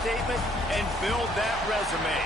statement and build that resume.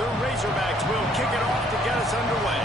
The Razorbacks will kick it off to get us underway.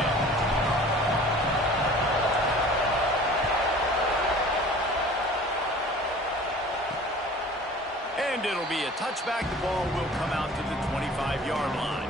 And it'll be a touchback. The ball will come out to the 25-yard line.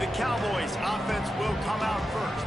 The Cowboys offense will come out first.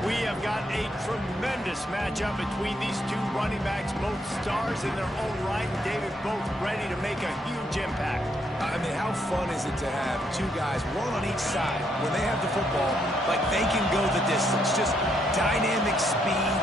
We have got a tremendous matchup between these two running backs, both stars in their own right, and David, both ready to make a huge impact. I mean, how fun is it to have two guys, one on each side, when they have the football, like they can go the distance. Just dynamic speed,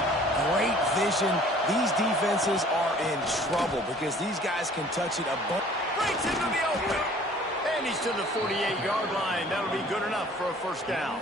great vision. These defenses are in trouble because these guys can touch it a bunch. Breaks into the open. And he's to the 48-yard line. That'll be good enough for a first down.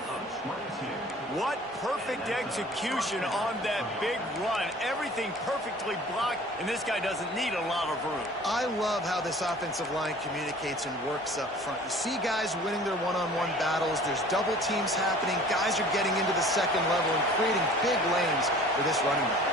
What perfect execution on that big run. Everything perfectly blocked, and this guy doesn't need a lot of room. I love how this offensive line communicates and works up front. You see guys winning their one-on-one battles. There's double teams happening. Guys are getting into the second level and creating big lanes for this running back.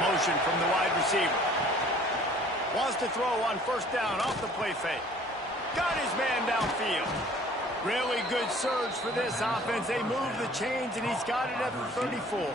Motion from the wide receiver. Wants to throw on first down off the play fake. Got his man downfield. Really good surge for this offense. They move the chains, and he's got it at the 34.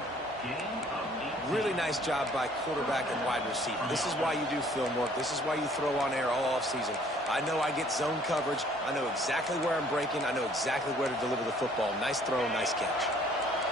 Really nice job by quarterback and wide receiver. This is why you do film work. This is why you throw on air all offseason. I know I get zone coverage. I know exactly where I'm breaking. I know exactly where to deliver the football. Nice throw, nice catch.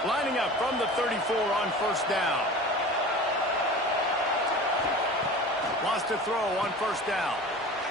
Lining up from the 34 on first down. Wants to throw on first down.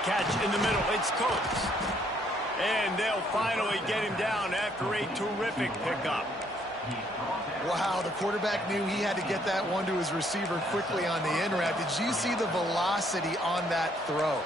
Catch in the middle. It's Coates. And they'll finally get him down after a terrific pickup. Wow, the quarterback knew he had to get that one to his receiver quickly on the in route. Did you see the velocity on that throw?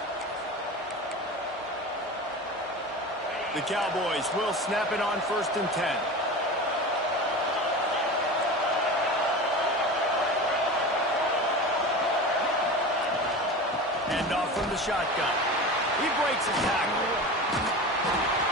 The Cowboys will snap it on first and 10. Hand off from the shotgun. He breaks a tackle.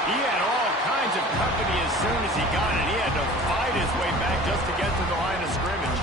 He had all kinds of company as soon as he got it. He had to fight his way back just to get to the line of scrimmage.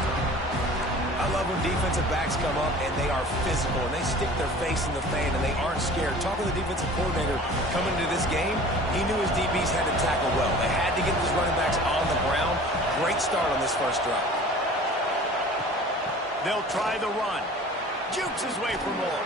I love when defensive backs come up and they are physical and they stick their face in the fan and they aren't scared. Talking to the defensive coordinator coming into this game, he knew his DBs had to tackle well. They had to get these running backs on the ground. Great start on this first drive. They'll try the run. Jukes his way for more.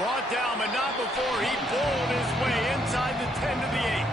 Brought down, but not before he bowled his way inside the 10 to the 8.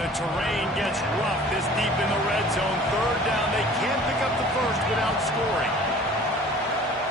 The terrain gets rough this deep in the red zone. Third down, they can't pick up the first without scoring.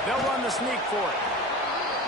They'll run the sneak for it.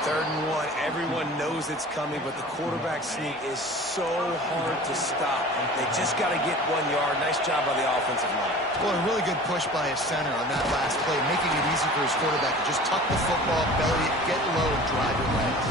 3rd and 1. Everyone knows it's coming, but the quarterback sneak is so hard to stop. They just got to get 1 yard. Nice job by the offensive line. Well, a really good push by his center on that last play, making it easy for his quarterback to just tuck the football, belly it, get low, and drive your legs.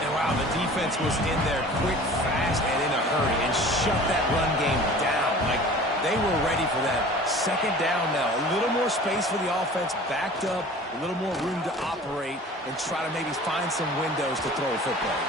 And wow, the defense was in there quick, fast, and in a hurry, and shut that run game down. Like, they were ready for that. 2nd down now. A little more space for the offense, backed up, a little more room to operate, and try to maybe find some windows to throw a football.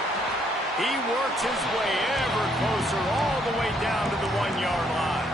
He works his way ever closer, all the way down to the 1 yard line.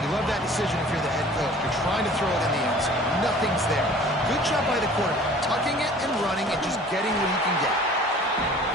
You love that decision if you're the head coach. You're trying to throw it in the end zone. Nothing's there. Good job by the quarterback, tucking it and running and just getting what he can get.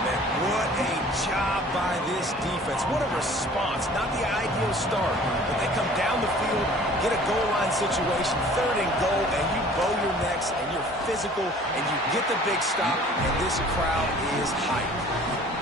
Man, what a job by this defense. What a response. Not the ideal start, but they come down the field, get a goal line situation, 3rd and goal, and you bow your necks, and you're physical, and you get the big stop, and this crowd is hyped.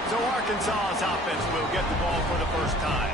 So Arkansas's offense will get the ball for the first time.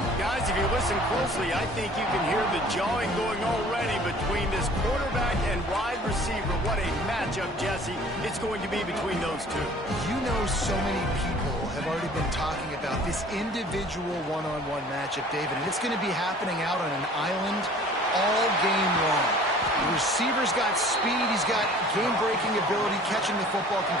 Guys, if you listen closely, I think you can hear the jawing going already between this quarterback and wide receiver. What a matchup, Jesse, it's going to be between those two. You know, so many people have already been talking about this individual one-on-one matchup, David, and it's going to be happening out on an island all game long. The receiver's got speed, he's got game-breaking ability, catching the football, can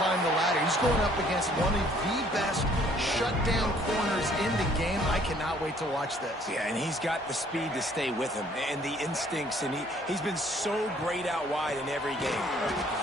climb the ladder. He's going up against one of the best shutdown corners in the game. I cannot wait to watch this. Yeah, and he's got the speed to stay with him and the instincts, and he's been so great out wide in every game.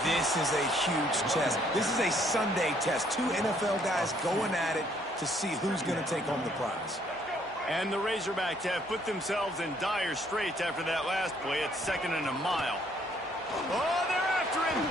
This is a huge test. This is a Sunday test. 2 NFL guys going at it to see who's going to take home the prize. And the Razorbacks have put themselves in dire straits after that last play at 2nd and a mile. Oh, they're after him.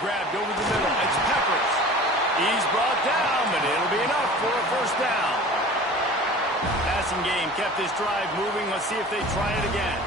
Grabbed over the middle. It's Peppers. He's brought down, but it'll be enough for a first down. Passing game kept this drive moving. Let's see if they try it again.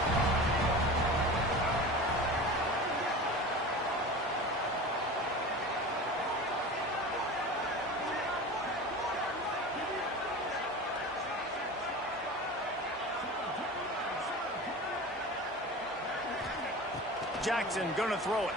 Jackson gonna throw it.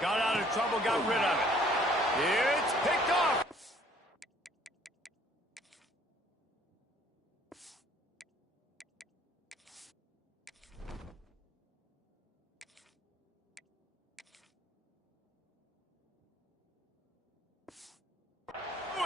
Got out of trouble, got rid of it. It's picked off.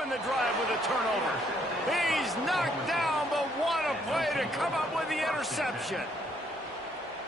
In the drive with a turnover. He's knocked down, but what a play to come up with the interception.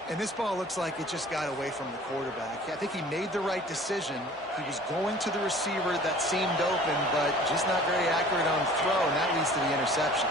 And this ball looks like it just got away from the quarterback. I think he made the right decision. He was going to the receiver that seemed open, but just not very accurate on throw, and that leads to the interception.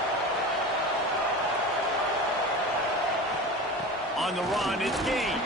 On the run, it's gained.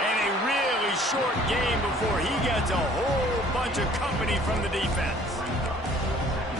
And a really short game before he gets a whole bunch of company from the defense.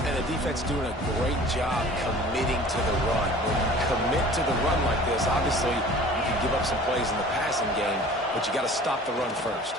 And the defense doing a great job committing to the run. When you commit to the run like this, obviously you can give up some plays in the passing game, but you got to stop the run first.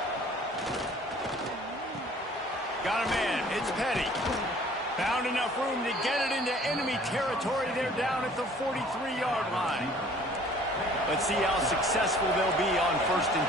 Got a man. It's Petty. Found enough room to get it into enemy territory. They're down at the 43-yard line. Let's see how successful they'll be on 1st and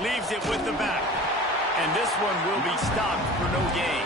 10. Leaves it with the back. And this one will be stopped for no gain.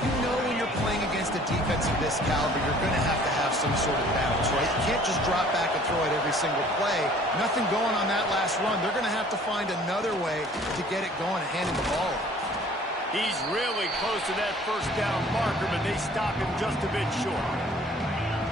You know when you're playing against a defense of this caliber, you're going to have some sort of balance, right? You can't just drop back and throw it every single play. Nothing going on that last run. They're going to have to find another way to get it going and handing the ball off. He's really close to that first down marker, but they stop him just a bit short.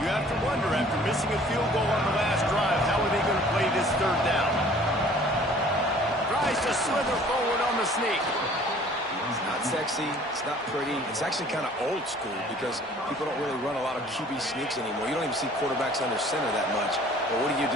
You have to wonder, after missing a field goal on the last drive, how are they going to play this 3rd down? Tries to slither forward on the sneak. It's not sexy. It's not pretty. It's actually kind of old school because people don't really run a lot of QB sneaks anymore. You don't even see quarterbacks under center that much. But what do? You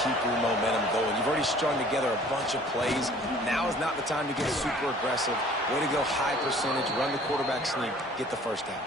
keep your momentum going. You've already strung together a bunch of plays. Now is not the time to get super aggressive. Way to go high percentage. Run the quarterback sneak. Get the first down.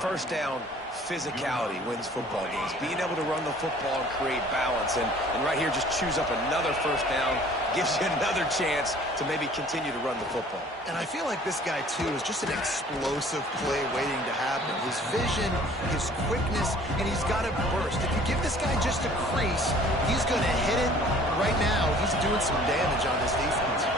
First down, physicality wins football games. Being able to run the football and create balance. And right here, just choose up another first down. Gives you another chance to maybe continue to run the football. And I feel like this guy, too, is just an explosive play waiting to happen. His vision, his quickness, and he's got to burst. If you give this guy just a crease, he's going to hit it. Right now, he's doing some damage on this defense.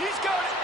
He's got it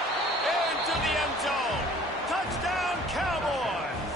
into the end zone. Touchdown, Cowboys.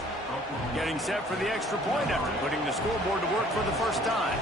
Getting set for the extra point after putting the scoreboard to work for the first time.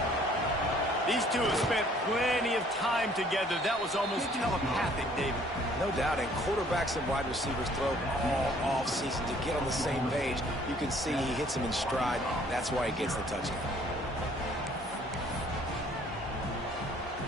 These two have spent plenty of time together. That was almost telepathic, David. No doubt, and quarterbacks and wide receivers throw all off-season to get on the same page. You can see he hits him in stride. That's why he gets the touchdown.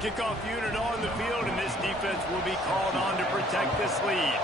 Kickoff unit on the field, and this defense will be called on to protect this lead.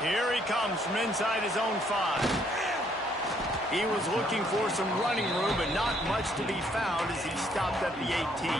Here he comes from inside his own 5. He was looking for some running room, but not much to be found as he stopped at the 18.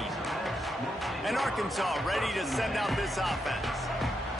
And Arkansas ready to send out this offense.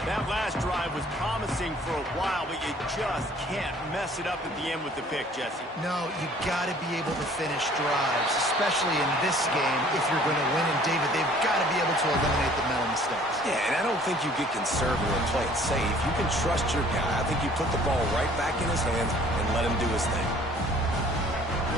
That last drive was promising for a while, but you just can't mess it up at the end with the pick, Jesse. No, you got to be able to finish drives, especially in this game if you're going to win. And, David, they've got to be able to eliminate the mental mistakes. Yeah, and I don't think you get conservative and play it safe. You can trust your guy. I think you put the ball right back in his hands and let him do his thing.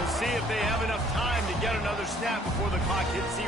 We'll see if they have enough time to get another snap before the clock hits 0.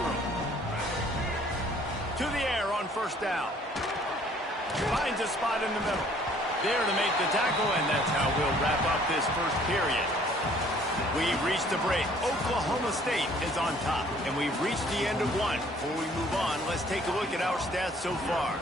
To the air on first down. Finds a spot in the middle. There to make the tackle, and that's how we'll wrap up this first period. We've reached the break. Oklahoma State is on top, and we've reached the end of one. Before we move on, let's take a look at our stats so far.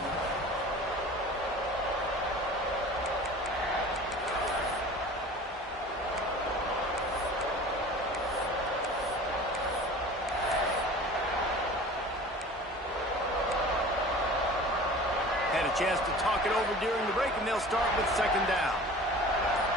chance to talk it over during the break, and they'll start with second down.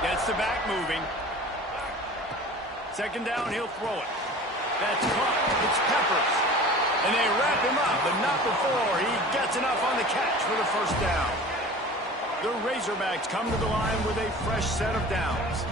Gets the back moving. Second down, he'll throw it. That's caught. It's Peppers. And they wrap him up, but not before he gets enough on the catch for the first down. The Razorbacks come to the line with a fresh set of downs.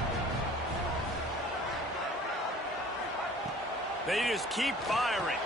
They just keep firing.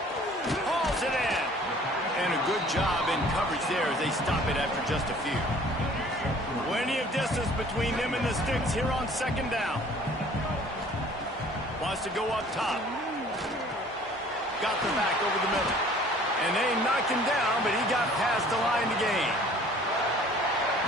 Hauls it in. And a good job in coverage there as they stop it after just a few. Plenty of distance between them and the sticks here on second down. Wants to go up top. Got the back over the middle. And they knocked him down, but he got past the line to gain.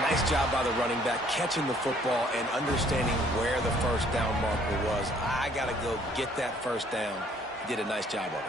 Nice job by the running back, catching the football and understanding where the first down marker was. I got to go get that first down. He did a nice job of it.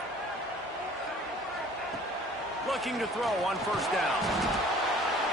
Looking to throw on first down.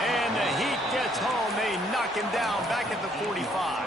And the heat gets home. They knock him down back at the 45.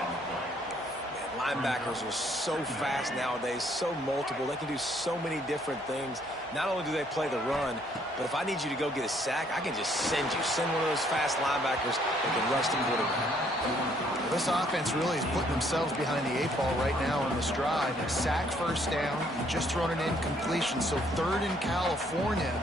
Linebackers are so fast nowadays, so multiple. They can do so many different things. Not only do they play the run, but if I need you to go get a sack, I can just send you. Send one of those fast linebackers that can rush the quarterback. This offense really is putting themselves behind the 8 ball right now on this drive. Sack first down, just thrown an incompletion, so third in California.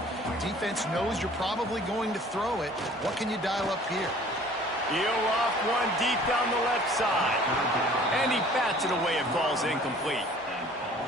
Defense knows you're probably going to throw it. What can you dial up here? He'll off one deep down the left side. And he bats it away. It falls incomplete.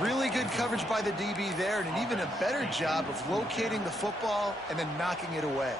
Really good coverage by the DB there, and even a better job of locating the football and then knocking it away.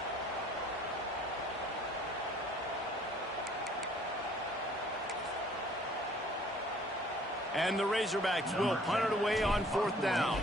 And the Razorbacks will punt it away on fourth down.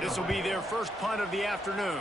This will be their first punt of the afternoon.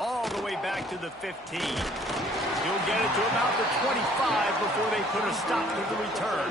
All the way back to the 15. He'll get it to about the 25 before they put a stop to the return.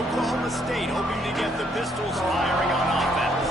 Oklahoma State hoping to get the Pistols firing on offense.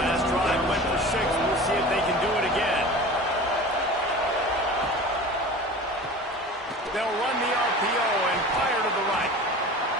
Last drive went for 6. We'll see if they can do it again. They'll run the RPO and fire to the right.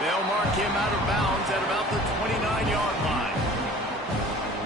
They'll mark him out of bounds at about the 29-yard line.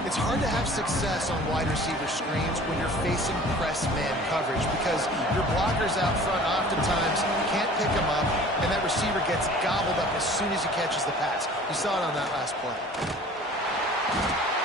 It's hard to have success on wide receiver screens when you're facing press man coverage because your blockers out front oftentimes can't pick them up, and that receiver gets gobbled up as soon as he catches the pass. You saw it on that last play.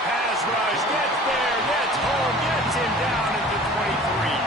Pass rush, gets there, gets home, gets him down at the 23.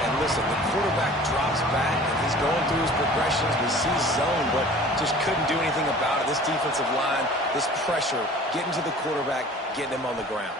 And listen, the quarterback drops back, and he's going through his progressions. We see zone, but just couldn't do anything about it. This defensive line, this pressure, getting to the quarterback, getting him on the ground.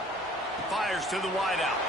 Fires to the wideout.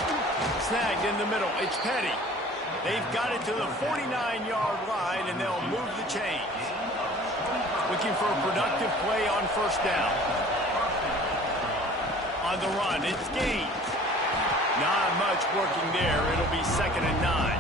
Snagged in the middle. It's Petty. They've got it to the 49-yard line, and they'll move the chains. Looking for a productive play on first down. On the run, it's Gaines. Not much working there. It'll be 2nd and 9.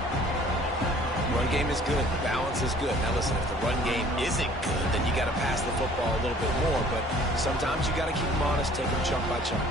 Run game is good. Balance is good. Now listen, if the run game isn't good, then you got to pass the football a little bit more. But sometimes you got to keep them honest, take them chunk by chunk.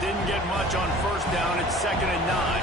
Didn't get much on first down. It's 2nd and 9.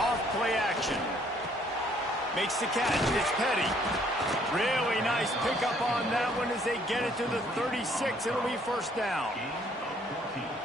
Off play action. Makes the catch. It's Petty. Really nice pickup on that one as they get it to the 36. It'll be first down.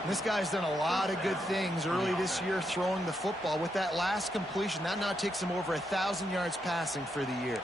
This guy's done a lot of good things early this year throwing the football. With that last completion, that now takes him over 1,000 yards passing for the year.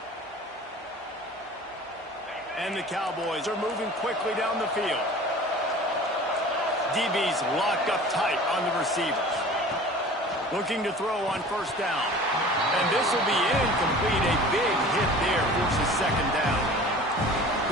And the Cowboys are moving quickly down the field. DB's locked up tight on the receivers. Looking to throw on first down. And this will be incomplete. A big hit there forces second down.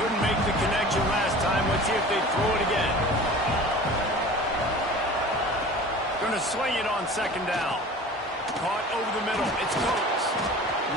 Couldn't make the connection last time. Let's see if they throw it again. Going to swing it on second down. Caught over the middle. It's Coates.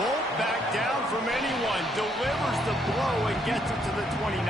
Won't back down from anyone. Delivers the blow and gets it to the 29.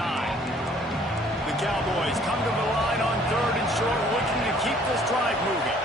The Cowboys come to the line on 3rd and short, looking to keep this drive moving.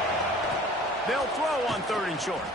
They'll throw on 3rd and short.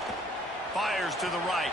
Fires to the right.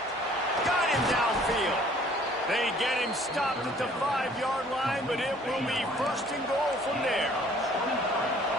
Got him downfield. They get him stopped at the 5-yard line, but it will be 1st and goal from there.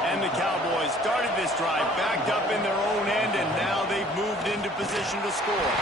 And the Cowboys started this drive backed up in their own end, and now they've moved into position to score.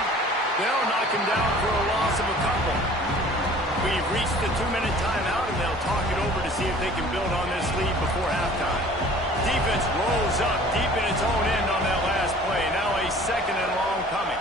They'll knock him down for a loss of a couple. We've reached the 2-minute timeout, and they'll talk it over to see if they can build on this lead before halftime. Defense rolls up deep in its own end on that last play. Now a 2nd and long coming.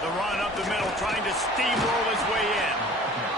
The run up the middle, trying to steamroll his way in.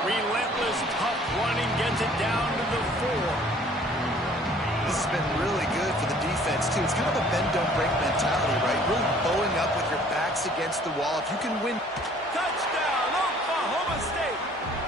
Relentless, tough running, gets it down to the 4. This has been really good for the defense, too. It's kind of a bend-don't-break mentality, right? Really bowing up with your backs against the wall. If you can win... Touchdown, Oklahoma State!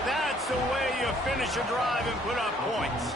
That's the way you finish a drive and put up points.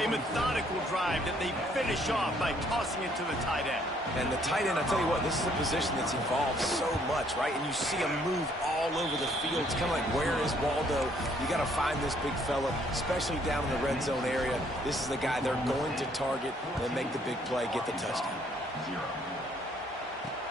A methodical drive that they finish off by tossing it to the tight end. And the tight end, I tell you what, this is a position that's evolved so much, right? And you see him move all over the field. It's kind of like, where is Waldo? You got to find this big fella, especially down in the red zone area. This is the guy they're going to target and make the big play, get the touchdown.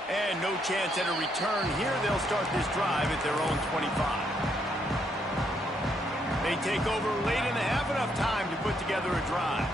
And no chance at a return here. They'll start this drive at their own 25. They take over late in the half, enough time to put together a drive.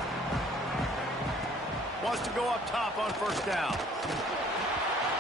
Wants to go up top on 1st down.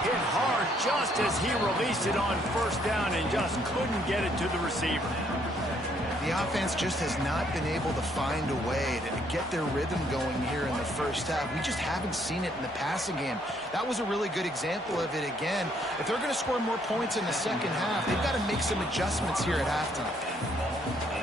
Hit hard just as he released it on 1st down and just couldn't get it to the receiver. The offense just has not been able to find a way to get their rhythm going here in the 1st half. We just haven't seen it in the passing game. That was a really good example of it again. If they're going to score more points in the 2nd half, they've got to make some adjustments here at halftime.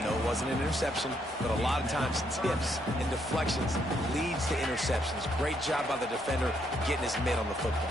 No, it wasn't an interception, but a lot of times tips and deflections leads to interceptions. Great job by the defender getting his mitt on the football.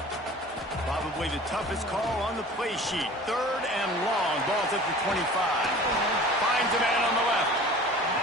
Probably the toughest call on the play sheet. 3rd and long. Ball's at the 25. Finds a man on the left.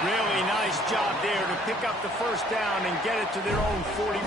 Really nice job there to pick up the 1st down and get it to their own 41.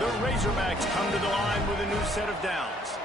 The Razorbacks come to the line with a new set of downs.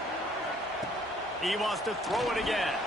He wants to throw it again.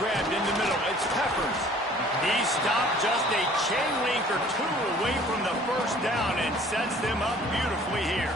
Grabbed in the middle. It's Peppers. He stopped just a chain link or 2 away from the 1st down and sets them up beautifully here.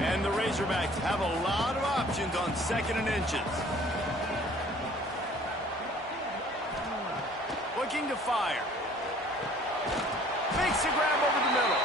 And the Razorbacks have a lot of options on 2nd and inches. Looking to fire. Makes the grab over the middle.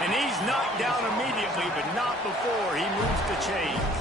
And he's knocked down immediately, but not before he moves the chains.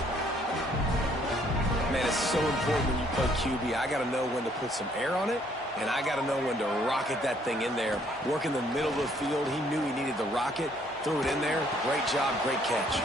Man, it's so important when you play QB. I got to know when to put some air on it, and I got to know when to rocket that thing in there. Work in the middle of the field. He knew he needed the rocket. Threw it in there. Great job, great catch.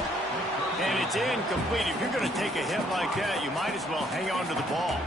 And it's incomplete. If you're going to take a hit like that, you might as well hang on to the ball.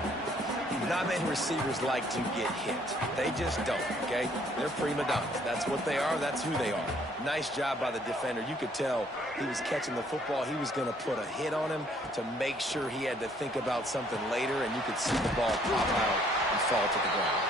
Not many receivers like to get hit. They just don't, okay? They're prima donnas. That's what they are. That's who they are. Nice job by the defender. You could tell he was catching the football. He was going to put a hit on him to make sure he had to think about something later, and you could see the ball pop out and fall to the ground.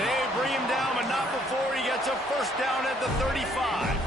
They bring him down, but not before he gets a 1st down at the 35.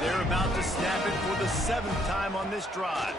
They're about to snap it for the 7th time on this drive.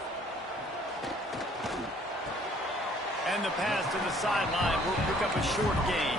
And the pass to the sideline will pick up a short gain.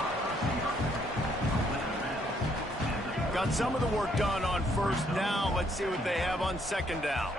Got some of the work done on 1st down. Let's see what they have on 2nd down.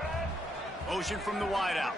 Motion from the wideout.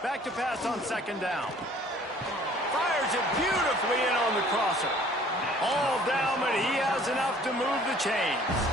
Back to pass on 2nd down. Fires it beautifully in on the crosser. All down, but he has enough to move the chains.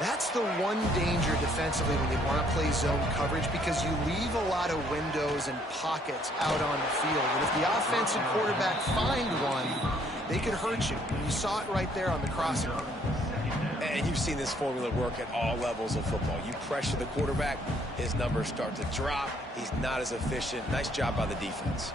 That's the one danger defensively when they want to play zone coverage, because you leave a lot of windows and pockets out on the field. And if the offensive quarterback find one, they could hurt you. You saw it right there on the crossing. And you've seen this formula work at all levels of football. You pressure the quarterback, his numbers start to drop. He's not as efficient. Nice job by the defense.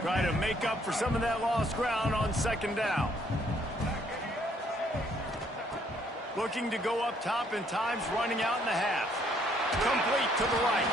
Try to make up for some of that lost ground on 2nd down. Looking to go up top, and time's running out in the half. Complete to the right.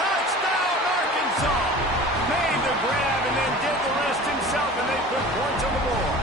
Touchdown, Arkansas! Made the grab and then did the rest himself, and they put points on the board.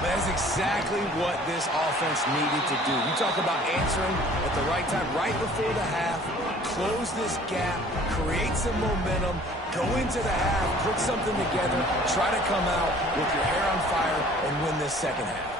That's exactly what this offense needed to do. You talk about answering at the right time, right before the half, close this gap, create some momentum, go into the half, put something together, try to come out with your hair on fire and win this 2nd half.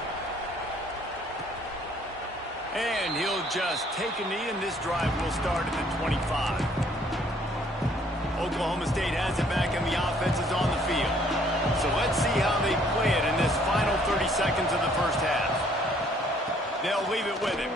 And he'll just take a knee, and this drive will start at the 25. Oklahoma State has it back, and the offense is on the field. So let's see how they play it in this final 30 seconds of the 1st half. They'll leave it with him.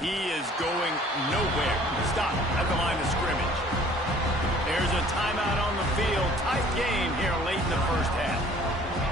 He is going nowhere. Stop at the line of scrimmage. There's a timeout on the field. Tight game here late in the first half.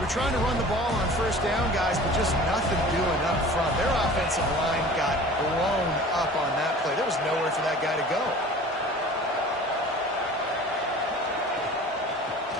We're trying to run the ball on first down, guys, but just nothing doing up front. Their offensive line got blown up on that play. There was nowhere for that guy to go.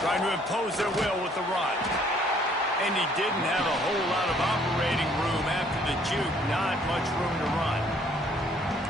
Trying to impose their will with the run. And he didn't have a whole lot of operating room after the juke. Not much room to run.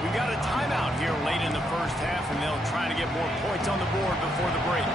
We got a timeout here late in the first half, and they'll try to get more points on the board before the break.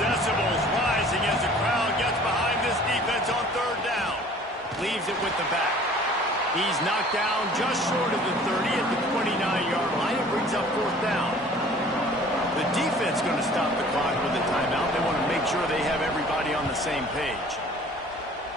Decibels rising as the crowd gets behind this defense on third down. Leaves it with the back. He's knocked down just short of the 30 at the 29-yard line. It brings up fourth down. The defense going to stop the clock with a timeout. They want to make sure they have everybody on the same page.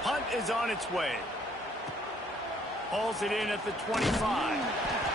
Punt is on its way. Hauls it in at the 25.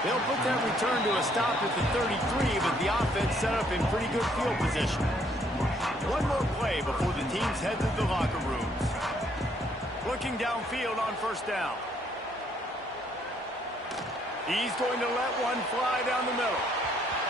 They'll put that return to a stop at the 33, but the offense set up in pretty good field position. One more play before the teams head to the locker rooms. Looking downfield on first down. He's going to let one fly down the middle.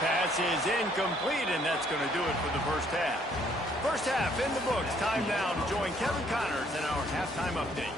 Pass is incomplete, and that's going to do it for the first half. First half in the books. Time now to join Kevin Connors in our halftime update.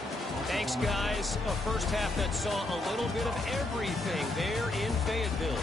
Thanks, guys. A first half that saw a little bit of everything there in Fayetteville.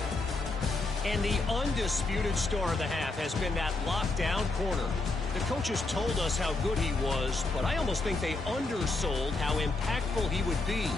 And the undisputed star of the half has been that lockdown corner. The coaches told us how good he was, but I almost think they undersold how impactful he would be.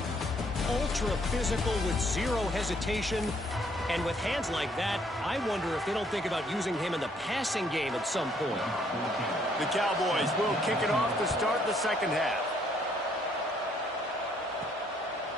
Ultra physical with zero hesitation. And with hands like that, I wonder if they don't think about using him in the passing game at some point. The Cowboys will kick it off to start the second half.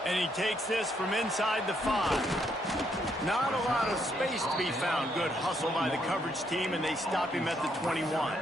And he takes this from inside the 5. Not a lot of space to be found. Good hustle by the coverage team, and they stop him at the 21.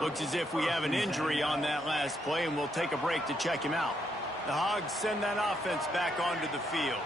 Looks as if we have an injury on that last play, and we'll take a break to check him out. The Hogs send that offense back onto the field.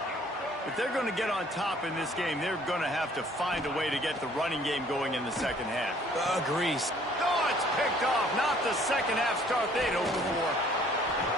If they're going to get on top in this game, they're going to have to find a way to get the running game going in the second half. Agrees. Oh, it's picked off. Not the second half start they'd hoped for.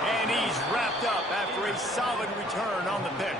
And he's wrapped up after a solid return on the pick.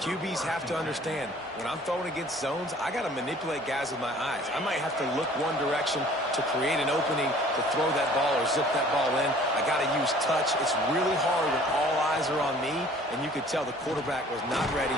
QBs have to understand, when I'm throwing against zones, I got to manipulate guys with my eyes. I might have to look one direction to create an opening to throw that ball or zip that ball in. I got to use touch. It's really hard when all eyes are on me, and you could tell the quarterback was not ready.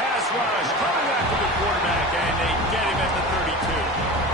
Pass rush coming back to the quarterback, and they get him at the 32.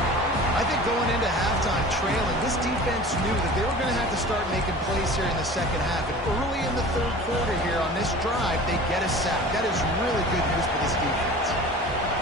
I think going into halftime trailing, this defense knew that they were going to have to start making plays here in the second half. And early in the third quarter here on this drive, they get a sack. That is really good news for this defense.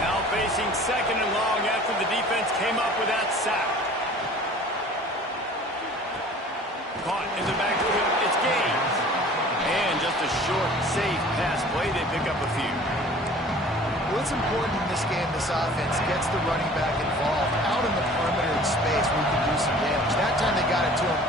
Now facing second and long after the defense came up with that sack. Caught in the backfield, it's Gaines. And just a short, safe pass play, they pick up a few. What's important in this game, this offense gets the running back involved out in the perimeter in space where he can do some damage. That time they got it to him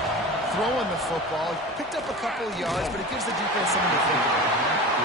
throwing the football. Picked up a couple of yards, but it gives the defense something to think about.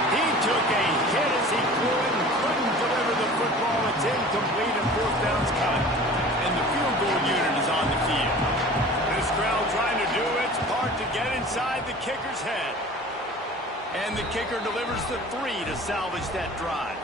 He took a hit as he threw it and couldn't deliver the football. It's incomplete and fourth down's cut. And the field goal unit is on the field. This crowd trying to do its part to get inside the kicker's head. And the kicker delivers the 3 to salvage that drive.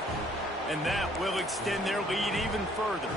And that will extend their lead even further.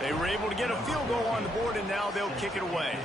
They were able to get a field goal on the board, and now they'll kick it away.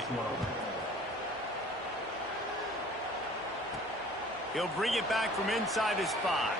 He'll bring it back from inside his 5.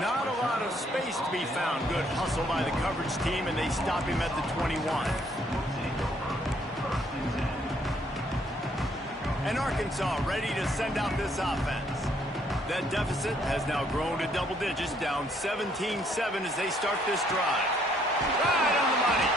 Not a lot of space to be found. Good hustle by the coverage team, and they stop him at the 21. And Arkansas ready to send out this offense. That deficit has now grown to double digits, down 17-7 as they start this drive. Right on the money.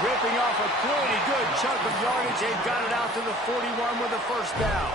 Ripping off a pretty good chunk of yardage. They've got it out to the 41 with a first down.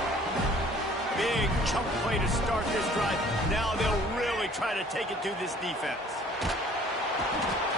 Big chunk play to start this drive. Now they'll really try to take it to this defense.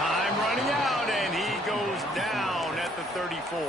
Time running out, and he goes down at the 34.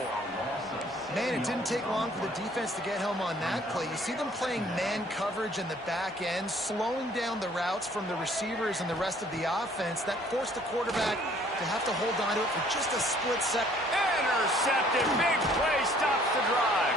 Man, it didn't take long for the defense to get home on that play. You see them playing man coverage in the back end, slowing down the routes from the receivers and the rest of the offense. That forced the quarterback to have to hold on to it for just a split second. Intercepted. Big play stops the drive.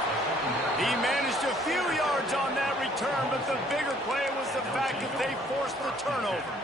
He managed a few yards on that return. return, but the bigger play was the fact that they forced the turnover.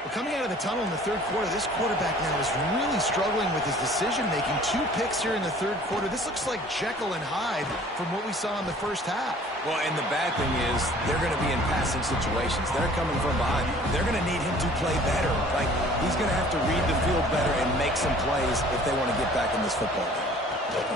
Well, coming out of the tunnel in the third quarter, this quarterback now is really struggling with his decision-making. 2 picks here in the third quarter. This looks like Jekyll and Hyde from what we saw in the first half. Well, and the bad thing is they're going to be in passing situations. They're coming from behind. They're going to need him to play better. Like, he's going to have to read the field better and make some plays if they want to get back in this football game.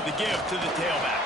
The give to the tailback.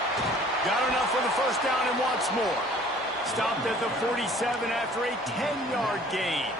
Got enough for the first down and wants more. Stopped at the 47 after a 10-yard gain.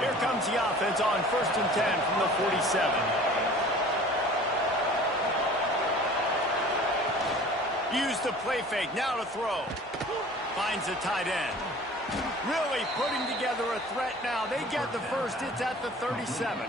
Here comes the offense on 1st and 10 from the 47. Use the play fake, now to throw. Finds the tight end. Really putting together a threat now. They get the first, it's at the 37.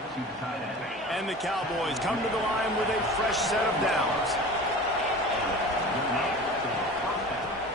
And the Cowboys come to the line with a fresh set of downs.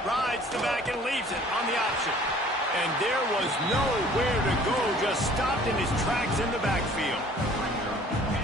Rides the back and leaves it on the option. And there was nowhere to go, just stopped in his tracks in the backfield.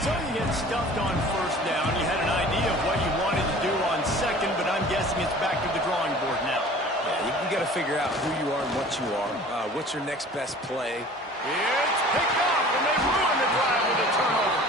So you get stuffed on first down. You had an idea of what you wanted to do on second, but I'm guessing it's back to the drawing board now. Yeah, you got to figure out who you are and what you are. What's your next best play? It's picked off, and they ruin the drive with a turnover.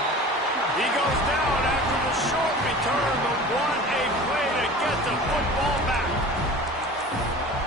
He goes down after the short return, but what a play to get the football back.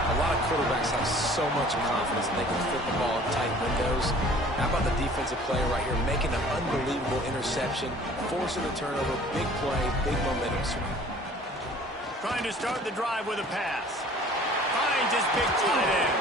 A lot of quarterbacks have so much confidence that they can fit the ball in tight windows. How about the defensive player right here making an unbelievable interception, forcing a turnover, big play, big momentum swing. Trying to start the drive with a pass. Finds his big tight end.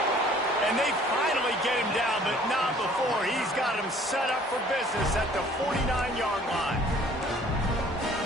And they finally get him down, but not before. He's got him set up for business at the 49-yard line.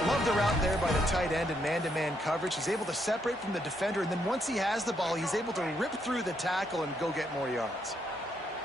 Love the route there by the tight end in man-to-man coverage. He's able to separate from the defender, and then once he has the ball, he's able to rip through the tackle and go get more yards.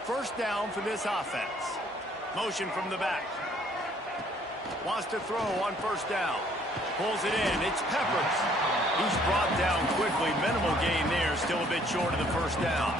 First down for this offense. Motion from the back. Wants to throw on first down. Pulls it in. It's Peppers. He's brought down quickly. Minimal gain there. Still a bit short of the first down.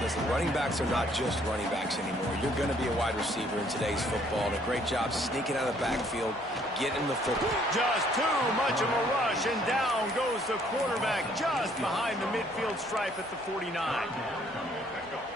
Listen, running backs are not just running backs anymore. You're going to be a wide receiver in today's football. And a great job sneaking out of the backfield, getting the football. Just too much of a rush, and down goes the quarterback just behind the midfield stripe at the 49.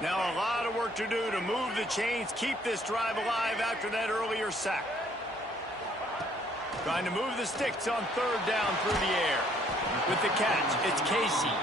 Now a lot of work to do to move the chains, keep this drive alive after that earlier sack. Trying to move the sticks on third down through the air. With the catch, it's Casey.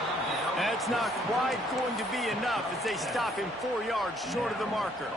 That's not quite going to be enough as they stop him 4 yards short of the marker.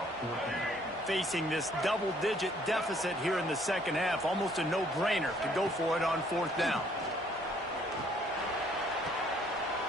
Facing this double-digit deficit here in the second half, almost a no-brainer to go for it on fourth down.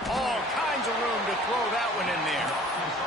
All kinds of room to throw that one in there.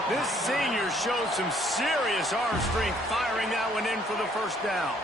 This senior showed some serious arm strength firing that one in for the first down.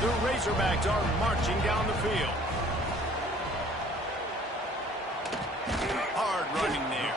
The Razorbacks are marching down the field. Hard running there.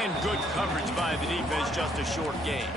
And good coverage by the defense, just a short gain.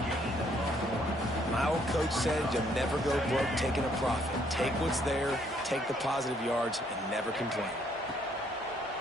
My old coach said you'll never go broke taking a profit. Take what's there, take the positive yards, and never complain.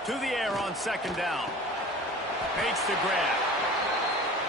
To the air on second down. Makes the grab.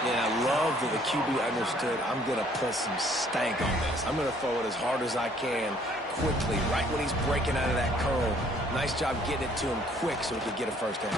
Yeah, I love that the QB understood I'm going to put some stank on this. I'm going to throw it as hard as I can, quickly, right when he's breaking out of that curl. Nice job getting it to him quick so he could get a first down.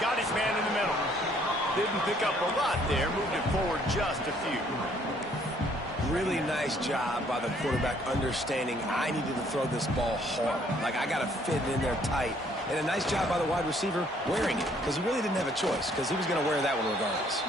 Got his man in the middle. Didn't pick up a lot there, moved it forward just a few. Really nice job by the quarterback understanding I needed to throw this ball hard. Like, I got to fit it in there tight. And a nice job by the wide receiver wearing it, because he really didn't have a choice, because he was going to wear that one regardless.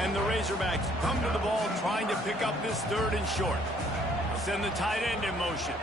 And the Razorbacks come to the ball trying to pick up this third and short. They'll send the tight end in motion.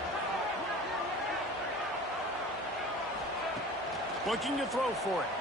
Looking to throw for it.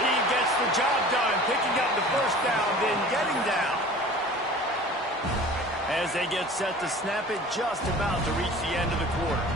He gets the job done, picking up the first down, then getting down. As they get set to snap it, just about to reach the end of the quarter.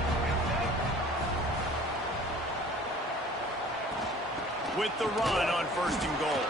With the run on first and goal.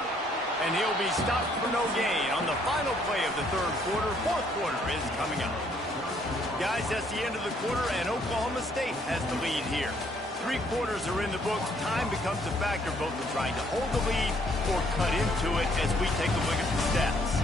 And he'll be stopped for no gain on the final play of the third quarter. Fourth quarter is coming up. Guys, that's the end of the quarter, and Oklahoma State has the lead here. 3 quarters are in the books. Time becomes a factor, both in trying to hold the lead or cut into it as we take a look at the stats.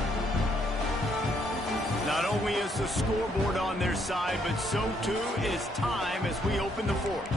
Not only only is the scoreboard on their side, but so too is time as we open the fourth.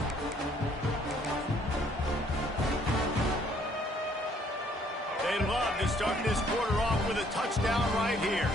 They'd love to start this quarter off with a touchdown right here.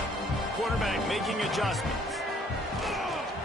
Quarterback making adjustments.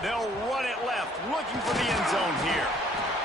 They'll run it left, looking for the end zone here.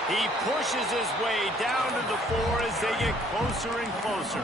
He pushes his way down to the 4 as they get closer and closer.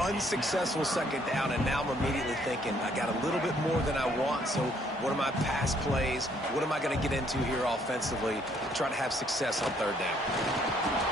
Unsuccessful second down, and now I'm immediately thinking, I got a little bit more than I want, so what are my pass plays? What am I going to get into here offensively to try to have success on third down?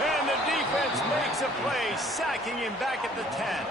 And the defense makes a play, sacking him back at the 10.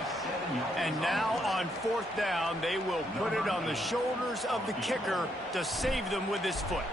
And now on fourth down, they will put it on the shoulders of the kicker to save them with his foot.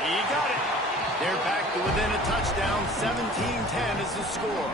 He got it. They're back to within a touchdown. 17-10 is the score.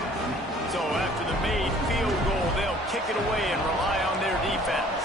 So after the made field goal, they'll kick it away and rely on their defense.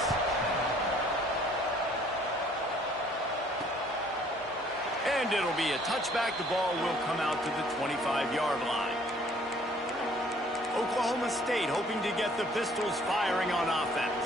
And it'll be a touchback. The ball will come out to the 25-yard line. Oklahoma State hoping to get the Pistols firing on offense.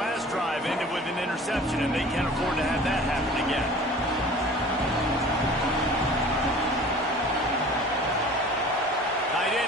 Last drive ended with an interception, and they can't afford to have that happen again.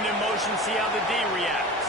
In motion, see how the D reacts.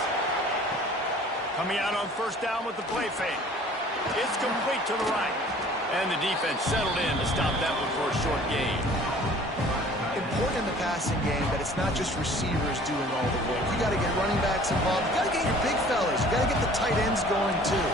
Coming out on first down with the play fake. It's complete to the right. And the defense settled in to stop that one for a short gain. Important in the passing game that it's not just receivers doing all the work. You got to get running backs involved. You got to get your big fellas. You got to get the tight ends going too.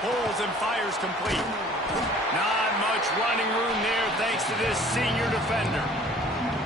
Pulls and fires complete. Not much running room there thanks to this senior defender.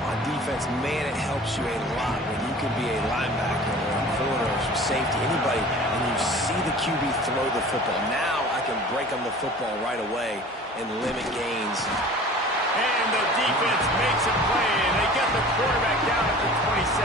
On defense, man, it helps you a lot when you can be a linebacker or a corner or safety, anybody, and you see the QB throw the football. Now I can break on the football right away and limit gains. And the defense makes a play, and they get the quarterback down at the 26.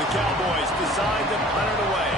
The Cowboys decide to punt it away.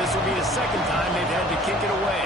This will be the second time they've had to kick it away.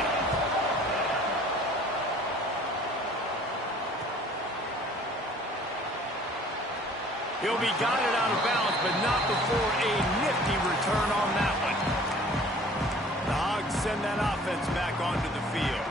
He'll be guided out of bounds, but not before a nifty return on that one. The Hogs send that offense back onto the field.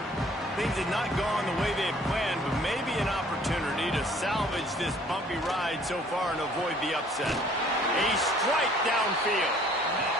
Things had not gone the way they had planned, but maybe an opportunity to salvage this bumpy ride so far and avoid the upset. A strike downfield.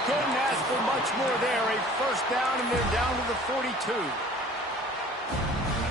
Couldn't ask for much more there. A first down, and they're down to the 42.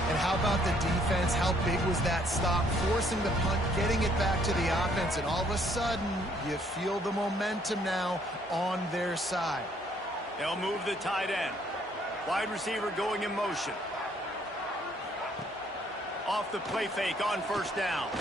And how about the defense? How big was that stop? Forcing the punt, getting it back to the offense, and all of a sudden, you feel the momentum now on their side. They'll move the tight end. Wide receiver going in motion. Off the play fake on first down.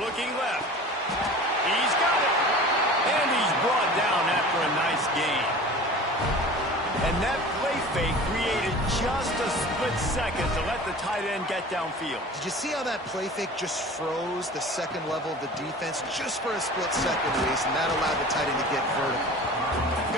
Looking left. He's got it. And he's brought down after a nice gain. And that play fake created just a split second to let the tight end get downfield. Did you see how that play fake just froze the second level of the defense just for a split second, Reese, and that allowed the tight end to get vertical?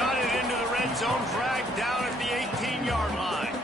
Got it into the red zone, dragged down at the 18-yard line.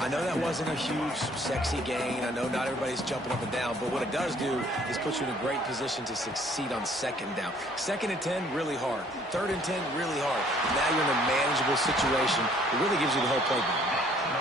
I know that wasn't a huge, sexy gain. I know not everybody's jumping up and down, but what it does do is put you in a great position to succeed on second down. Second and 10, really hard. Third and 10, really hard. Now you're in a manageable situation. It really gives you the whole playbook.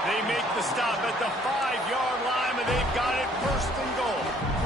They make the stop at the 5-yard line, and they've got it first and goal.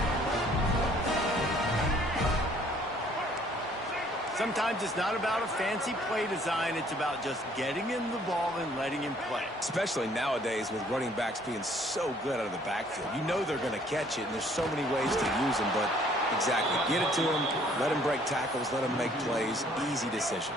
Sometimes it's not about a fancy play design. It's about just getting him the ball and letting him play. Especially nowadays with running backs being so good out of the backfield. You know they're going to catch it, and there's so many ways to use them, but exactly. Get it to him, let him break tackles, let him make plays. Easy decision.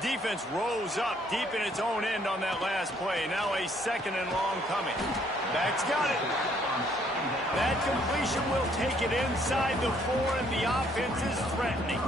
Defense rose up deep in its own end on that last play. Now a second and long coming. Back's got it. That completion will take it inside the 4, and the offense is threatening.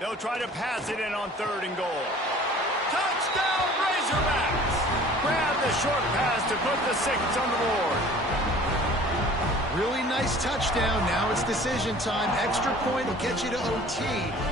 They'll try to pass it in on third and goal. Touchdown, Razorbacks! Grab the short pass to put the 6 on the board. Really nice touchdown. Now it's decision time. Extra point will get you to OT.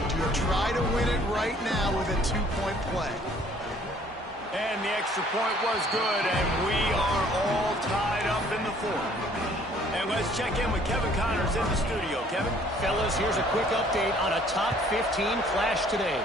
Do you try to win it right now with a 2-point play? And the extra point was good, and we are all tied up in the 4th. And Let's check in with Kevin Connors in the studio. Kevin? Fellas, here's a quick update on a top 15 clash today.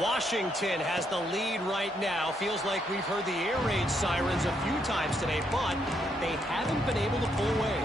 Washington has the lead right now. Feels like we've heard the air raid sirens a few times today, but they haven't been able to pull away.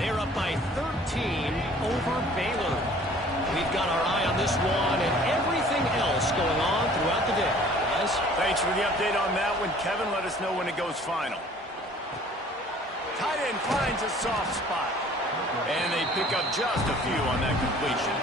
They're up by 13 over Baylor. We've got our eye on this one and everything else going on throughout the day. Guys? Thanks for the update on that one, Kevin. Let us know when it goes final. Tight end finds a soft spot. And they pick up just a few on that completion.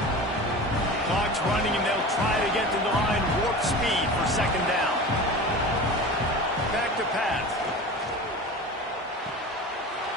Clock's running, and they'll try to get to the line warp speed for second down. Back to pass.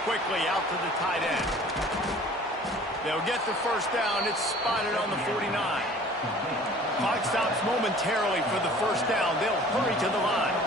Quickly out to the tight end. They'll get the first down. It's spotted on the 49. Clock stops momentarily for the first down. They'll hurry to the line.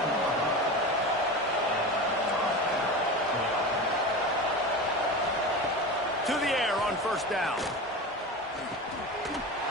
To the air on first down.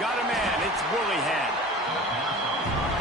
Got a man. It's Woollyhead.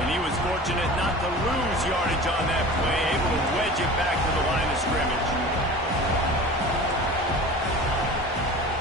And he was fortunate not to lose yardage on that play, able to wedge it back to the line of scrimmage.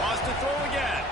Wants to throw again.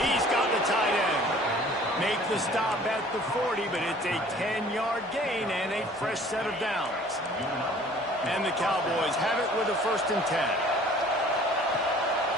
He's got the tight end. Make the stop at the 40, but it's a 10-yard gain and a fresh set of downs. And the Cowboys have it with a 1st and 10.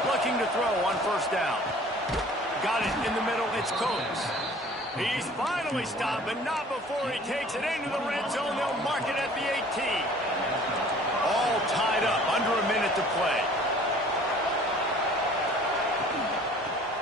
Looking to throw on first down. Got it in the middle. It's Coates. He's finally stopped, but not before he takes it into the red zone. They'll mark it at the 18. All tied up, under a minute to play.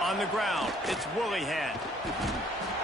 On the ground, it's Woollyhead.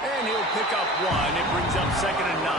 And he'll pick up one. It brings up 2nd and 9.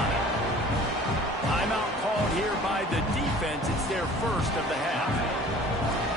Timeout called here by the defense. It's their first of the half.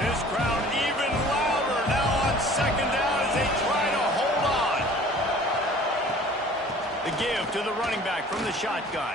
This crowd even louder now on second down as they try to hold on. The give to the running back from the shotgun.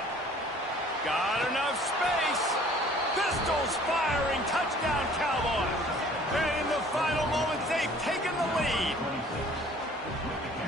Got enough space. Pistols firing. Touchdown, Cowboys. And in the final moments, they've taken the lead.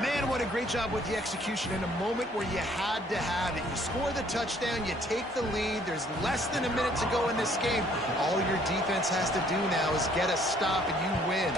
Man, what a great job with the execution in a moment where you had to have it. You score the touchdown, you take the lead. There's less than a minute to go in this game. All your defense has to do now is get a stop and you win.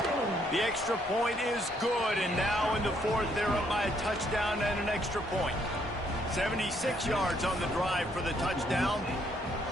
The extra point is good, and now in the 4th, they're up by a touchdown and an extra point. 76 yards on the drive for the touchdown.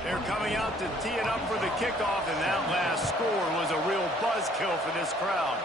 They're coming out to tee it up for the kickoff, and that last score was a real buzzkill for this crowd.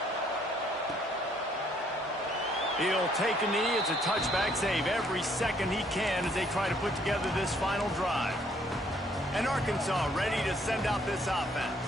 He'll take a knee. It's a touchback save every second he can as they try to put together this final drive. And Arkansas ready to send out this offense.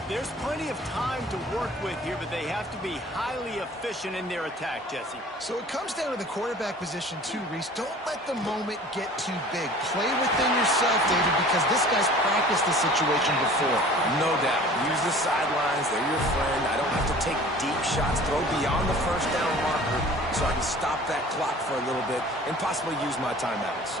There's plenty of time to work with here, but they have to be highly efficient in their attack, Jesse. So it comes down to the quarterback position too, Reese. Don't let the moment get too big. Play within yourself, David, because this guy's practiced this situation before. No doubt. Use the sidelines. They're your friend. I don't have to take deep shots. Throw beyond the first down marker so I can stop that clock for a little bit and possibly use my timeouts.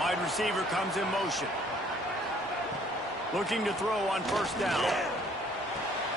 Wide receiver comes in motion. Looking to throw on first down.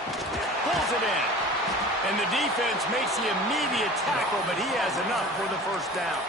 Pulls it in. And the defense makes the immediate tackle, but he has enough for the first down.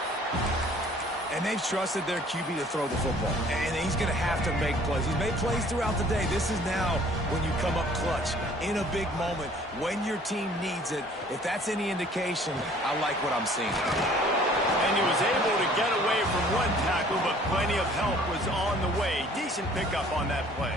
And they've trusted their QB to throw the football. And he's going to have to make plays. He's made plays throughout the day. This is now when you come up clutch in a big moment when your team needs it. If that's any indication, I like what I'm seeing. And he was able to get away from one tackle, but plenty of help was on the way. Decent pickup on that play.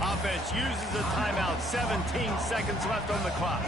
Offense uses a timeout. 17 seconds left on the clock.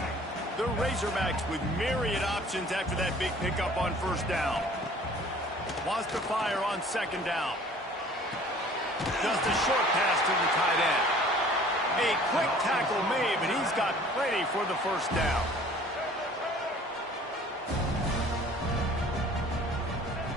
The Razorbacks with myriad options after that big pickup on first down. Wants to fire on second down. Just a short pass to the tight end. A quick tackle made, but he's got plenty for the first down.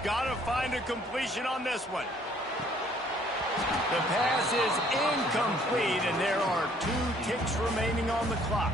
Gotta find a completion on this one. The pass is incomplete, and there are 2 ticks remaining on the clock.